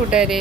കൂട്ടുകാരെ,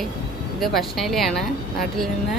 ഇത് ഭക്ഷണയിലയാണ്. നാട്ടിൽ നിന്ന്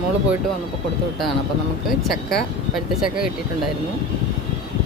മോള് പോയിട്ട് വന്നപ്പോൾ കൊടുത്തു വിട്ടതാണ്. അപ്പോൾ നമുക്ക് പഴുത്ത ചക്ക കിട്ടിയിട്ടുണ്ടായിരുന്നു.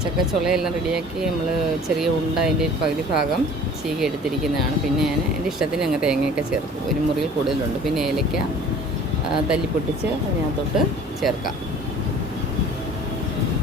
ചക്ക ചുളയെല്ലാം റെഡിയാക്കി നമ്മൾ ചെറിയ ഉണ്ട അതിൻ്റെ ഒരു പകുതി ഭാഗം ചീകി എടുത്തിരിക്കുന്നതാണ്. പിന്നെ ഞാൻ എൻ്റെ ഇഷ്ടത്തിന് അങ്ങ് തേങ്ങയൊക്കെ ചേർക്കും. ഒരു മുറിയിൽ കൂടുതലുണ്ട്. പിന്നെ ഏലയ്ക്ക തല്ലിപ്പൊട്ടിച്ച് അതിനകത്തോട്ട് ചേർക്കാം.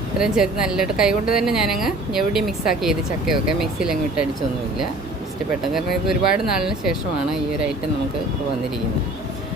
ഇത്രയും ചേർത്ത് നല്ലതായിട്ട് കൈകൊണ്ട് തന്നെ ഞാനങ്ങ് ഞെവിടി മിക്സാക്കി ചെയ്ത് ചക്കയൊക്കെ മിക്സിയിൽ അങ്ങ് ഇട്ടടിച്ചൊന്നുമില്ല. ഇഷ്ടപ്പെട്ടു. കാരണം ഇത് ഒരുപാട് നാളിന് ശേഷമാണ് ഈ ഒരു ഐറ്റം നമുക്ക് ഇപ്പോൾ വന്നിരിക്കുന്നത്.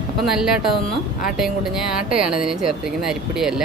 അപ്പോൾ നല്ലതായിട്ട് അതൊന്ന് ആട്ടയും കൂടി, ഞാൻ ആട്ടയാണ് ഇതിന് ചേർത്തിരിക്കുന്നത്, അരിപ്പൊടിയല്ല.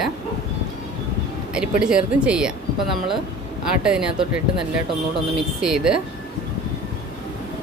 അരിപ്പൊടി ചേർത്തും ചെയ്യാം. അപ്പോൾ നമ്മൾ ആട്ട ഇതിനകത്തോട്ടിട്ട് നല്ലതായിട്ട് ഒന്നുകൂടെ ഒന്ന് മിക്സ് ചെയ്ത്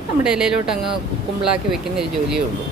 നമ്മുടെ ഇലയിലോട്ട് അങ്ങ് കുമ്പിളാക്കി വെക്കുന്ന ഒരു ജോലിയേ ഉള്ളൂ.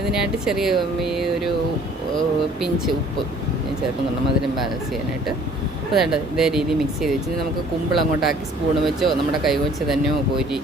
ഇതിനായിട്ട് ചെറിയ ഈ ഒരു പിഞ്ച് ഉപ്പ് ഞാൻ ചേർക്കുന്നുണ്ട്, മധുരം ബാലൻസ് ചെയ്യാനായിട്ട്. അപ്പോൾ വേണ്ട ഇതേ രീതി മിക്സ് ചെയ്ത് വെച്ച് നമുക്ക് കുമ്പിൾ അങ്ങോട്ടാക്കി സ്പൂൺ വെച്ചോ നമ്മുടെ കൈ വെച്ച് തന്നെയോ കോരി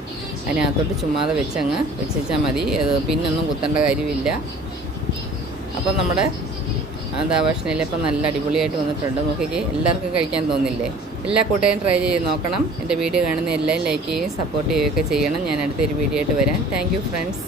അതിനകത്തോട്ട് ചുമ്മാതെ വെച്ചങ്ങ് വെച്ചാൽ മതി. അത് പിന്നൊന്നും കുത്തേണ്ട കാര്യമില്ല. അപ്പം നമ്മുടെ ഭക്ഷണയിലിപ്പം നല്ല അടിപൊളിയായിട്ട് വന്നിട്ടുണ്ട്. നോക്കിക്കേ, എല്ലാവർക്കും കഴിക്കാൻ തോന്നില്ലേ? എല്ലാ കൂട്ടുകാരും ട്രൈ ചെയ്ത് നോക്കണം. എൻ്റെ വീഡിയോ കാണുന്ന എല്ലാവരും ലൈക്ക് ചെയ്യുകയും സപ്പോർട്ട് ചെയ്യുകയൊക്കെ ചെയ്യണം. ഞാൻ അടുത്തൊരു വീഡിയോ ആയിട്ട് വരാം. Thank you friends.